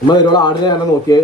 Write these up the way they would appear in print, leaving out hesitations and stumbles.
ഉമ്മ ഒരുപാട് ആടിനെ ഞാൻ നോക്കിയേ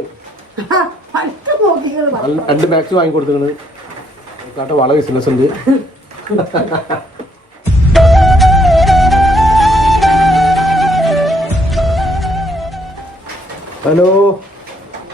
2 മാക്സ് വാങ്ങിക്കൊടുത്തു കാട്ട വള ബിസിനസ് ഉണ്ട്. ഹലോ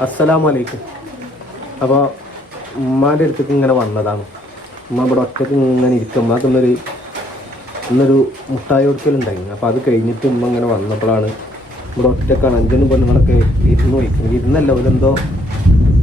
അസ്സലാമലൈക്കും. അപ്പോൾ ഉമ്മാൻ്റെ അടുത്തേക്ക് ഇങ്ങനെ വന്നതാണ്. ഉമ്മ ഇവിടെ ഒറ്റക്ക് ഇങ്ങനെ ഇരിക്കും. ഉമ്മാക്ക് ഇന്നൊരു മുട്ടായി കൊടുക്കലുണ്ടായിരുന്നു. അപ്പോൾ അത് കഴിഞ്ഞിട്ട് ഉമ്മ ഇങ്ങനെ വന്നപ്പോഴാണ് ഇവിടെ ഒറ്റക്കാണ്. 5 പെണ്ണുങ്ങളൊക്കെ ഇരുന്ന് വയ്ക്കുന്നത്. ഇരുന്നല്ല ഇവരെന്തോ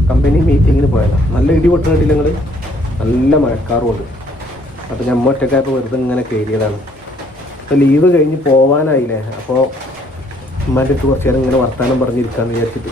കമ്പനി മീറ്റിങ്ങിന് പോയതാണ്. നല്ല ഇടി പൊട്ടുന്നിട്ടില്ല നിങ്ങൾ, നല്ല മഴക്കാറുമുണ്ട്. അപ്പോൾ നമ്മൾ ഒറ്റക്കായപ്പോൾ വെറുതെ ഇങ്ങനെ കയറിയതാണ്. അപ്പോൾ ലീവ് കഴിഞ്ഞ് പോകാനായില്ലേ, അപ്പോൾ ഉമ്മാൻ്റെ അടുത്ത് കുറച്ച് നേരം ഇങ്ങനെ വർത്തമാനം പറഞ്ഞിരിക്കാമെന്ന് വിചാരിച്ചിട്ട്.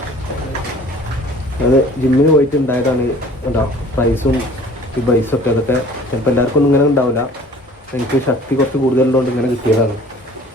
അത് ജിമ്മിന് പോയിട്ട് ഉണ്ടായതാണ്. ഉണ്ടാവും പ്രൈസും ഈ ബൈസൊക്കെ, അതൊക്കെ ചിലപ്പോൾ എല്ലാവർക്കും ഒന്നും ഇങ്ങനെ ഉണ്ടാവില്ല. എനിക്ക് ശക്തി കുറച്ച് കൂടുതലുള്ളതുകൊണ്ട് ഇങ്ങനെ കിട്ടിയതാണ്.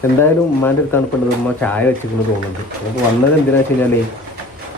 എന്തായാലും ഉമ്മാൻ്റെ അടുത്താണ് ഇപ്പോൾ ഉള്ളത്. ഉമ്മ ചായ വെച്ചിരിക്കുന്നത് തോന്നുന്നുണ്ട്. അപ്പോൾ വന്നത് എന്തിനാണെന്ന് വെച്ച് കഴിഞ്ഞാൽ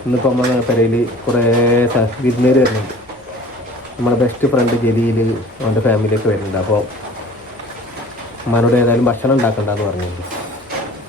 ഇന്നിപ്പോൾ അമ്മ പെരയിൽ കുറേ വിരുന്നേര് വരുന്നുണ്ട്. നമ്മുടെ ബെസ്റ്റ് ഫ്രണ്ട് ജലീൽ അവൻ്റെ ഫാമിലിയൊക്കെ വരുന്നുണ്ട്. അപ്പോൾ ഉമ്മാനോട് ഏതായാലും ഭക്ഷണം ഉണ്ടാക്കണ്ടെന്ന് പറഞ്ഞിട്ടുണ്ട്.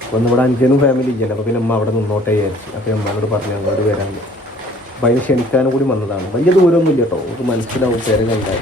അപ്പോൾ ഇന്നിവിടെ 5 ഫാമിലി ഇല്ലല്ലോ. അപ്പോൾ പിന്നെ ഉമ്മ അവിടെ നിന്നോട്ടേ വിചാരിച്ചു. അപ്പോൾ ഉമ്മാനോട് പറഞ്ഞു അങ്ങോട്ട് വരാൻ. അപ്പോൾ അതിന് ക്ഷണിക്കാനും കൂടി വന്നതാണ്. വലിയ ദൂരമൊന്നും ഇല്ല കേട്ടോ, നമുക്ക് മനസ്സിലാവും പേര കണ്ടാൽ.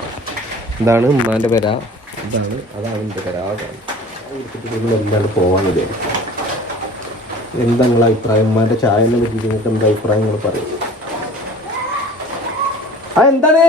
ഇതാണ് ഉമ്മാൻ്റെ പെര, അതാണ് എൻ്റെ പെര. എല്ലാണ്ട് പോകാൻ വിചാരിക്കും. എന്താ നിങ്ങളെ അഭിപ്രായം? ഉമ്മാൻ്റെ ചായനെ പറ്റിയിട്ട് നിങ്ങൾക്ക് എന്താ അഭിപ്രായം നിങ്ങൾ പറയും? എന്താണ്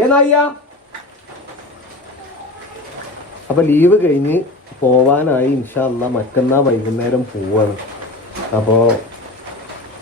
ഏനായ്യ? അപ്പോൾ ലീവ് കഴിഞ്ഞ് പോവാനായി. ഇൻഷാ അല്ലാഹ് മറ്റന്നാൾ വൈകുന്നേരം പോവാണ്. അപ്പോൾ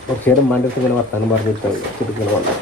കുറച്ച് നേരം ഉമ്മാൻ്റെ അടുത്ത് ഇങ്ങനെ വർത്താനം പറഞ്ഞിട്ട് ഇങ്ങനെ വന്നു.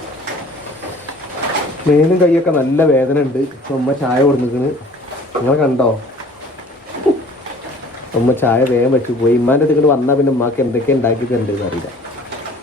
മേലും കൈയൊക്കെ നല്ല വേദന ഉണ്ട്. ഉമ്മ ചായ കൊടുത്തിരിക്കണ്, നിങ്ങൾ കണ്ടോ? ഉമ്മ ചായ വേഗം വെച്ച് പോയി. ഉമ്മാൻ്റെ അടുത്ത് ഇങ്ങനെ വന്നാൽ പിന്നെ ഉമ്മാക്ക് എന്തൊക്കെ ഉണ്ടാക്കി തരേണ്ടതെന്ന് അറിയില്ല.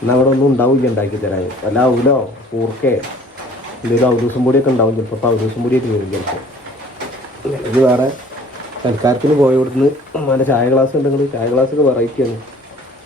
എന്നാൽ അവിടെ ഒന്നും ഉണ്ടാവില്ല ഉണ്ടാക്കി തരാൻ. വല്ല ഔലോ കൂർക്കേ എന്തെങ്കിലും ഔദൂസും പൊടിയൊക്കെ ഉണ്ടാവും ചിലപ്പോൾ. അപ്പോൾ ഔദൂസും പൊടിയൊക്കെ വരും ചിലപ്പോൾ. ഇത് വേറെ സൽക്കാരത്തിന് പോയവിടുന്ന് ഉമ്മാൻ്റെ ചായ ഗ്ലാസ് ഉണ്ടെങ്കിൽ ചായ ഗ്ലാസ്സൊക്കെ വെറൈറ്റിയാണ്,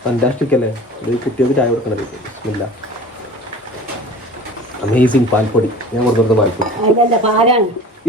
ഫാന്റാസ്റ്റിക് അല്ലേ. ഇത് കുട്ടികൾക്ക് ചായ കൊടുക്കണത് ഇല്ല. അമേസിങ് പാൽപ്പൊടി ഞാൻ കൊടുക്കുന്നത് പാൽപ്പൊടി.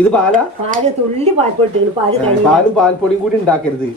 ഇത് പാലാ? പാലും പാൽപ്പൊടിയും കൂടി ഉണ്ടാക്കരുത്.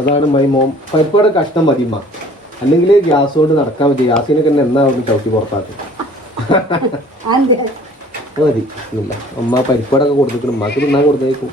അതാണ് മൈമോം. പരിപ്പോടെ കഷ്ടം മതിമ്മ, അല്ലെങ്കിൽ ഗ്യാസ് കൊണ്ട് നടക്കാൻ പറ്റും. ഗ്യാസിനൊക്കെ എന്നാ ഒന്ന് ചവിട്ടി പുറത്താക്കും മതി. ഇല്ല അമ്മ പരിപ്പോടൊക്കെ കൊടുത്തിട്ടുണ്ട്. ഉമ്മാക്ക് തിന്നാൻ കൊടുത്തേക്കും.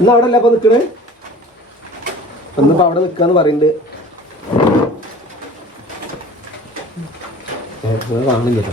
ഇന്ന് അവിടെ അല്ല അപ്പൊ നിൽക്കണേ. ഇന്നിപ്പോ അവിടെ നിൽക്കാന്ന് പറയുന്നുണ്ട്. കാണില്ലട്ടോ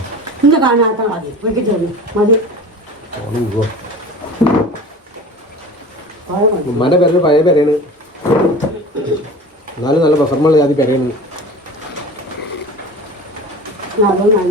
ഉമ്മാന്റെ പേര് പഴയ പേരാണ്, എന്നാലും നല്ല ബസർമുള്ള ജാതി പേരാണ്.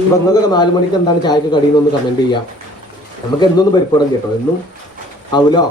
അപ്പൊ ഇന്നൊക്കെ 4 മണിക്ക് എന്താണ് ചായക്ക് കടിയെന്നൊന്ന് കമന്റ് ചെയ്യാം. നമുക്ക് എന്നൊന്നും പരിപ്പാടം കേട്ടോ, എന്നും അവലോ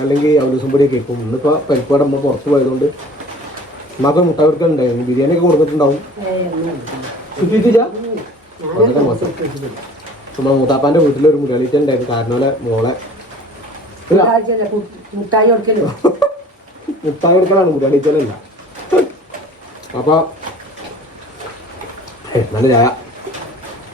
അല്ലെങ്കിൽ അവലൂസും പൊടിയൊക്കെ കേൾക്കും. ഇന്നിപ്പോൾ പരിപ്പാടം നമ്മൾ പുറത്ത് പോയതുകൊണ്ട് ഉമ്മാക്ക് മുട്ട കൊടുക്കലുണ്ടായിരുന്നു. ബിരിയാണി ഒക്കെ കൊടുത്തിട്ടുണ്ടാവും. അതൊക്കെ മോശം. നമ്മളെ മൂത്താപ്പാൻ്റെ വീട്ടിലൊരു മുരളീച്ച ഉണ്ടായിരുന്നു. കാരണോലെ മോളെ മുട്ടായി കൊടുക്കലാണ്, മുരളീച്ചനല്ല. അപ്പൊ നല്ല ചായ,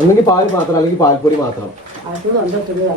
ഒന്നെങ്കിൽ പാൽ മാത്രം അല്ലെങ്കിൽ പാൽപ്പൊടി മാത്രം.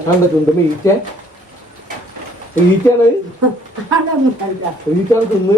കണ്ട ചുണ്ടുമ്പോ ഈറ്റാണ് തിന്ന്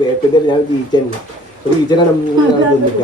വേപ്പിന്റെ ഞാൻ ഈച്ചല്ല, ഒരു ഈച്ചനാണ് തിന്നിട്ട.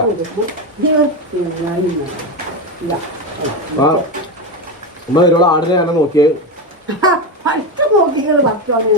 ഉമ്മ ഒരുപാട് ആടിനെ ഞാൻ നോക്കിയേ.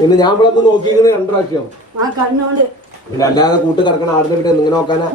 പിന്നെ ഞാൻ ഇവിടെ നോക്കിയിരിക്കുന്നത് 2 പ്രാവശ്യം. പിന്നെ അല്ലാതെ കൂട്ട് കിടക്കണ ആടിനെ കിട്ടും എങ്ങനെ നോക്കാനാ?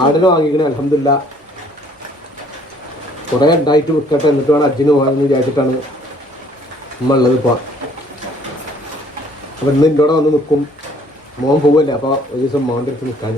ആടിനെ വാങ്ങിക്കണേ അൽഹംദുലില്ലാ. കുറെ ഉണ്ടായിട്ട് വിൽക്കട്ടെ, എന്നിട്ട് വേണം അജ്ജിന് പോകാമെന്ന് വിചാരിച്ചിട്ടാണ് ഉമ്മ ഉള്ളത് ഇപ്പോൾ. അപ്പം ഇന്ന് എൻ്റെ കൂടെ വന്ന് നിൽക്കും. മോൻ പോവല്ലേ, അപ്പോൾ ഒരു ദിവസം മോൻ്റെ അടുത്ത് നിൽക്കാൻ.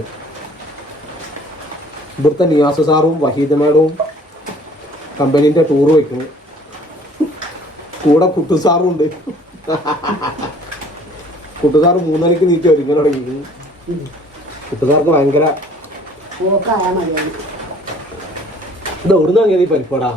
ഇവിടുത്തെ നിയാസ് സാറും വഹീദ മേഡവും കമ്പനീൻ്റെ ടൂറ് വയ്ക്കുന്നു. കൂടെ കുട്ടു സാറും ഉണ്ട്. കുട്ടുസാറ് 3 മണിക്ക് നീറ്റ് ഒരുങ്ങാൻ തുടങ്ങി. കുട്ടുസാർക്ക് ഭയങ്കര ഇത് എവിടുന്ന് വാങ്ങിയത് ഈ പരിപ്പാടാ?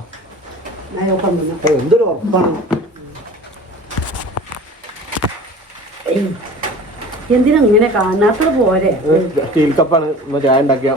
എന്തൊരു ഉറപ്പാണ്. എന്തിനാ ഇങ്ങനെ കാണാത്തത് പോരെ? സ്റ്റീൽ കപ്പാണ് നമ്മൾ ചായ ഉണ്ടാക്കിയ.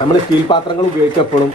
നമ്മൾ സ്റ്റീൽ പാത്രങ്ങൾ ഉപയോഗിച്ചപ്പോഴും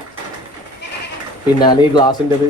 പിന്നെ അല്ലെങ്കിൽ ഗ്ലാസിൻ്റെത്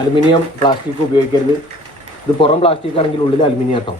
അലുമിനിയം പ്ലാസ്റ്റിക് ഉപയോഗിക്കരുത്. ഇത് പുറം പ്ലാസ്റ്റിക് ആണെങ്കിൽ ഉള്ളിൽ അലുമിനിയം കേട്ടോ.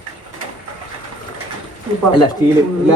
അല്ല സ്റ്റീല് ഇല്ല,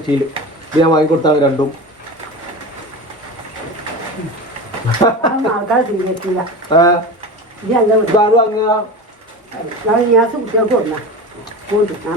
സ്റ്റീല് ഇത് ഞാൻ വാങ്ങിക്കൊടുത്താണ് രണ്ടും.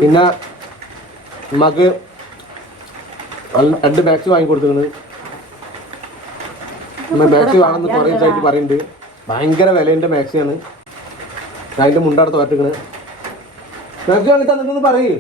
പിന്നെ മക്ക് 2 ബാഗ്സ് വാങ്ങിക്കൊടുത്തിരുന്നത്. ബാഗ്സ് വേണമെന്ന് കുറേ ദിവസമായിട്ട് പറയുന്നുണ്ട്. ഭയങ്കര വിലൻ്റെ മാക്സിയാണ്. അതിൻ്റെ മുണ്ടടുത്ത് പറ്റിക്കണ്. മാക്സി വാങ്ങി തന്നിട്ടൊന്ന് പറയൂ.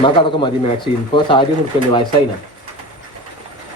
നമുക്ക് അതൊക്കെ മതി മാക്സി. ഇപ്പോൾ സാരി ഒന്നും എടുക്കല്ലേ,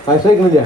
വയസ്സായിക്കുന്നില്ല.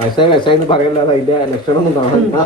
വയസ്സായി പറയല്ലാതെ അതിൻ്റെ ലക്ഷണമൊന്നും കാണില്ല.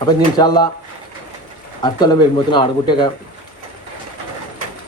അപ്പം ഇനി ഇൻഷാല്ലാ അടുത്തെല്ലാം വരുമ്പോഴത്തേനും ആടുകുട്ടിയൊക്കെ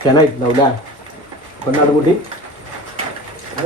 ചെനായിട്ടുണ്ടാവും അല്ലേ? അപ്പം ആടുകുട്ടി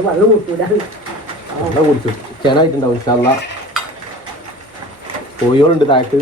വെള്ളം കുടിച്ചു ചെനായിട്ടുണ്ടാവും ഇൻഷാല്ലാ. കോഴികളുണ്ട് താഴത്ത്.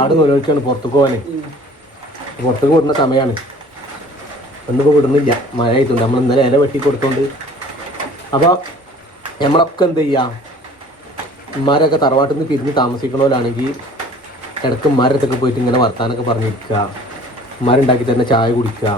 ആട് നിലവിളിച്ചാണ് പുറത്തേക്ക് പോകാനേ. പുറത്തേക്ക് വിടുന്ന സമയമാണ്. ഒന്നിപ്പോൾ വിടുന്നില്ല, മഴ ആയിട്ടുണ്ട്. നമ്മൾ ഇന്നലെ ഇല വെട്ടി കൊടുത്തോണ്ട്. അപ്പോൾ നമ്മളൊക്കെ എന്ത് ചെയ്യാം, ഉമ്മാരൊക്കെ തറവാട്ടിൽ നിന്ന് പിരിഞ്ഞ് താമസിക്കണവരാണെങ്കിൽ ഇടയ്ക്ക് ഉമ്മാരത്തൊക്കെ പോയിട്ട് ഇങ്ങനെ വർത്താനൊക്കെ പറഞ്ഞിരിക്കുക, ഉമ്മാരുണ്ടാക്കി തന്നെ ചായ കുടിക്കുക.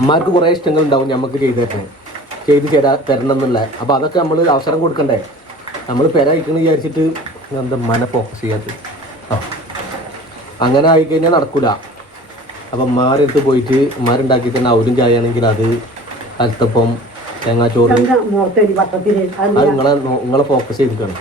ഉമ്മാർക്ക് കുറേ ഇഷ്ടങ്ങളുണ്ടാവും നമുക്ക് ചെയ്ത് തരണം എന്നുള്ള. അപ്പോൾ അതൊക്കെ നമ്മൾ അവസരം കൊടുക്കണ്ടേ? നമ്മൾ പെരയിക്കണം വിചാരിച്ചിട്ട് എന്താ ഉമ്മാനെ ഫോക്കസ് ചെയ്യാത്തത്? അങ്ങനെ ആയിക്കഴിഞ്ഞാൽ നടക്കില്ല. അപ്പം ഉമ്മാരടുത്ത് പോയിട്ട് ഉമ്മാരുണ്ടാക്കി തന്നെ അവരും ചായ ആണെങ്കിൽ അത് അൽത്തപ്പം തേങ്ങാച്ചോറ് അത് നിങ്ങളെ ഫോക്കസ് ചെയ്തിട്ടാണ്.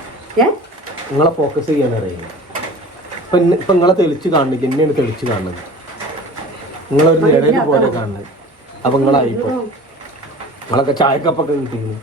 നിങ്ങളെ ഫോക്കസ് ചെയ്യാനാണ് അറിയുന്നത്. ഇപ്പം നിങ്ങളെ തെളിച്ച് കാണുന്നത് എന്നെയാണ് തെളിച്ച് കാണുന്നത്. നിങ്ങളൊരു നിഴല് പോലെ കാണുന്നത്. അപ്പം നിങ്ങളായിപ്പോൾ നിങ്ങളൊക്കെ ചായക്കപ്പൊക്കെ കിട്ടിയിരുന്നു.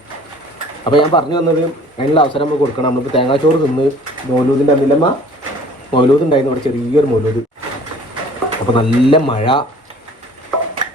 അപ്പോൾ ഞാൻ പറഞ്ഞു വന്നത് അതിനുള്ള അവസരം നമ്മൾ കൊടുക്കണം. നമ്മളിപ്പോൾ തേങ്ങാച്ചോറ് തിന്ന് മൗലൂദിൻ്റെ അന്നില്ലമ്മ മൗലൂദ് ഉണ്ടായിരുന്നു ഇവിടെ, ചെറിയൊരു മൗലൂദ്. അപ്പോൾ നല്ല മഴ,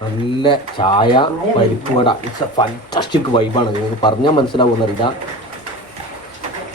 നല്ല ചായ, പരിപ്പ് വട. ഇറ്റ്സ് എ ഫാന്റാസ്റ്റിക് വൈബാണ്. നിങ്ങൾക്ക് പറഞ്ഞാൽ മനസ്സിലാവുമെന്നറിയില്ല.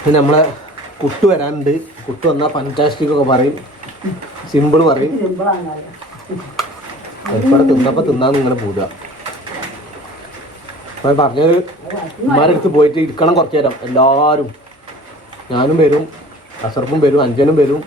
പിന്നെ നമ്മളെ കുട്ടു വരാനുണ്ട്. കുട്ടു വന്നാൽ ഫാന്റാസ്റ്റിക് ഒക്കെ പറയും, സിമ്പിൾ പറയും. ഇവിടെ തിന്നപ്പോൾ തിന്നാന്ന് ഇങ്ങനെ പോവുക. അപ്പോൾ പറഞ്ഞത് ഉമ്മാരെടുത്ത് പോയിട്ട് ഇരിക്കണം കുറച്ച് നേരം. എല്ലാവരും, ഞാനും വരും, അസർപ്പും വരും, അഞ്ചനും വരും,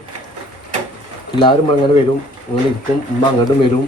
എല്ലാവരും അങ്ങനെ വരും. ഇങ്ങനെ ഇരിക്കും. ഉമ്മ അങ്ങോട്ടും വരും.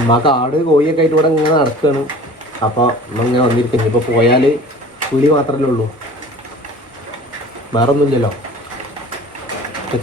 ഉമ്മക്ക് ആട് കോഴിയൊക്കെ ആയിട്ട് ഇവിടെ ഇങ്ങനെ നടക്കുകയാണ്. അപ്പോൾ ഉമ്മ ഇങ്ങനെ വന്നിരിക്കുന്നു. ഇപ്പോൾ പോയാൽ പുലി മാത്രമല്ലേ ഉള്ളൂ, വേറെ ഒന്നുമില്ലല്ലോ.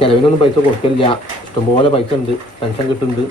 ചിലവിനൊന്നും പൈസ കൊടുക്കില്ല. ഇഷ്ടംപോലെ പൈസ ഉണ്ട്, പെൻഷൻ കിട്ടുന്നുണ്ട്.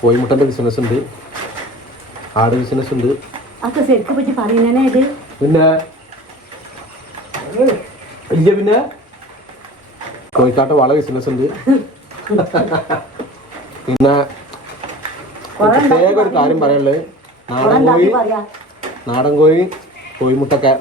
കോഴിമുട്ടൻ്റെ ബിസിനസ് ഉണ്ട്, ആട് ബിസിനസ് ഉണ്ട്. പിന്നെ ഇല്ല, പിന്നെ കോഴിക്കാട്ട വള ബിസിനസ് ഉണ്ട്. പിന്നെ പ്രത്യേക ഒരു കാര്യം പറയാനുള്ളത്, നാടൻ കോഴി കോഴിമുട്ടൊക്കെ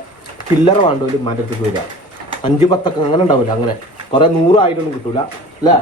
ചില്ലറ വേണ്ടവര് ഉമ്മാൻ്റെ അടുത്തേക്ക് വരിക. 5-10 അങ്ങനെ ഉണ്ടാവില്ല. അങ്ങനെ കുറേ 100-1000 കിട്ടൂല അല്ലേ?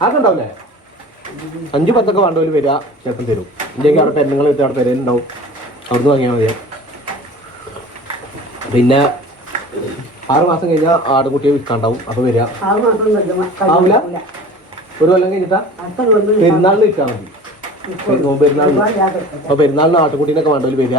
അതൊക്കെ ഉണ്ടാവില്ലേ? 5-10 വേണ്ടവര് വരിക, ചേട്ടൻ തരും. ഇല്ലെങ്കിൽ അവിടെ പെണ്ണുങ്ങൾ കിട്ടും, അവിടെ പെരേലുണ്ടാവും, അവിടുന്ന് വാങ്ങിയാൽ മതിയാ. പിന്നെ 6 മാസം കഴിഞ്ഞാൽ ആടുകുട്ടിയെ വിൽക്കാണ്ടാവും. അപ്പോൾ വരിക ആവില്ല. 1 കൊല്ലം കഴിഞ്ഞിട്ടാ പെരുന്നാളിന് വിൽക്കാൻ മതി. പെരുന്നാളിന്. അപ്പോൾ പെരുന്നാളിന് ആട്ടുകുട്ടീനൊക്കെ വേണ്ടവര് വരിക.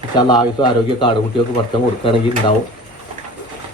പക്ഷേ ആയുസും ആരോഗ്യമൊക്കെ ആടുകുട്ടിയൊക്കെ പഠിത്തം കൊടുക്കുകയാണെങ്കിൽ ഉണ്ടാവും.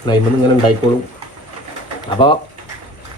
നൈമന്ന് ഇങ്ങനെ ഉണ്ടായിക്കോളും. അപ്പോൾ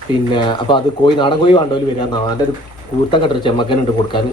പിന്നെ അപ്പോൾ അത് നാടൻ കോഴി വേണ്ടവര് വരിക. നല്ലൊരു കൂർത്തം കെട്ടൊരു ചെമ്മക്കനുണ്ട് കൊടുക്കാൻ.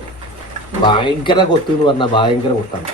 ഭയങ്കര കൊത്ത് എന്ന് പറഞ്ഞാൽ ഭയങ്കര കൊത്താണ്.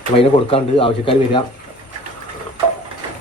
അപ്പോൾ അതിനെ കൊടുക്കാണ്ട് ആവശ്യക്കാർ വരിക.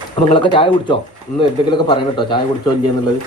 അപ്പോൾ നിങ്ങളൊക്കെ ചായ കുടിച്ചോ? ഇന്ന് എന്തെങ്കിലുമൊക്കെ പറയണം കേട്ടോ, ചായ കുടിച്ചോ ഇല്ല എന്നുള്ളത്.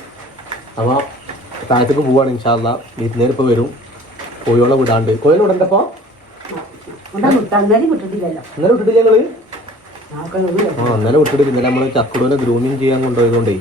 അപ്പോൾ താഴത്തേക്ക് പോവുകയാണ് ഇൻഷാ അല്ലാഹ്. വീട്ടിൽ ഇപ്പോൾ വരും. കോഴിയോളെ വിടാണ്ട്. കോഴിനെ വിടണ്ടപ്പോൾ ഇന്നലെ വിട്ടിട്ടില്ല ഞങ്ങൾ. ഇന്നലെ വിട്ടിട്ട് ഇന്നലെ നമ്മൾ ചക്കുടൂനെ ഗ്രൂമിങ് ചെയ്യാൻ കൊണ്ടുപോയതുകൊണ്ടേ.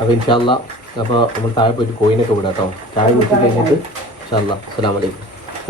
അപ്പോൾ ഇൻഷാ അല്ലാഹ് അപ്പോൾ നമ്മൾ താഴെ പോയിട്ട് കോഴിനൊക്കെ വിടാം കേട്ടോ. ചായ കുടിച്ച് കഴിഞ്ഞിട്ട് ഇൻഷാ അല്ലാഹ്. അസ്സലാമു അലൈക്കും.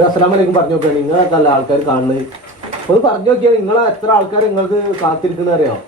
അസ്സലാമു അലൈക്കും പറഞ്ഞു നോക്കുകയാണ്. നിങ്ങളൊക്കെ അല്ല ആൾക്കാർ കാണുന്നത്. ഒന്ന് പറഞ്ഞു നോക്കിയാൽ നിങ്ങളെ എത്ര ആൾക്കാർ നിങ്ങൾക്ക് കാത്തിരിക്കുന്നത് അറിയാം.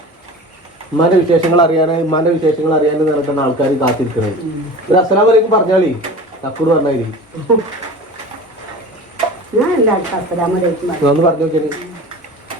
ഉമ്മാന്റെ വിശേഷങ്ങൾ അറിയാനും നടക്കുന്ന ആൾക്കാർ കാത്തിരിക്കുന്നത്. ഒരു അസ്സലാമു അലൈക്കും പറഞ്ഞാളി, തക്കൂട് പറഞ്ഞാലി ഞാൻ എല്ലാവർക്കും അസ്സലാമലൈക്കും പറയും. ഒന്ന് പറഞ്ഞു നോക്കിയാൽ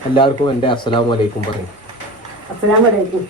എല്ലാവർക്കും എൻ്റെ അസ്സലാമു അലൈക്കും പറയും. അസ്സലാമലൈക്കും.